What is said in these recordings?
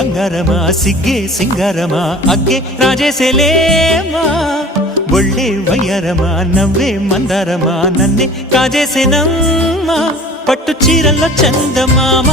ಬಂಗಾರಮ ಸಿಗ್ಗೆ ಸಿಂಗಾರಮ ಅಗ್ಗೆ ರಾಜೇಸೆಲೇಮಾ ಒಳ್ಳೆ వయ్యారమ నవ్వే మందారమ నన్నే కాజేసేనమ్మ పట్టు చీరల్లో చందమామ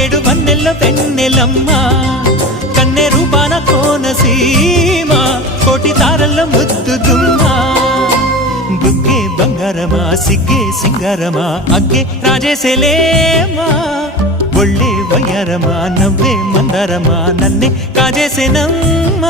ఏడు వన్నెల్లో వెన్నెలమ్మ కన్నె రూపాన కోనసీమ కోటి తారల్లో ముద్దు దుమ్మ బుగ్గే బంగారమ సిగ్గే సింగారమ అగ్గే రాజేసెలేమా ఒళ్ళే వయ్యారమ నవ్వే మందారమ నన్నే కాజేసేనమ్మ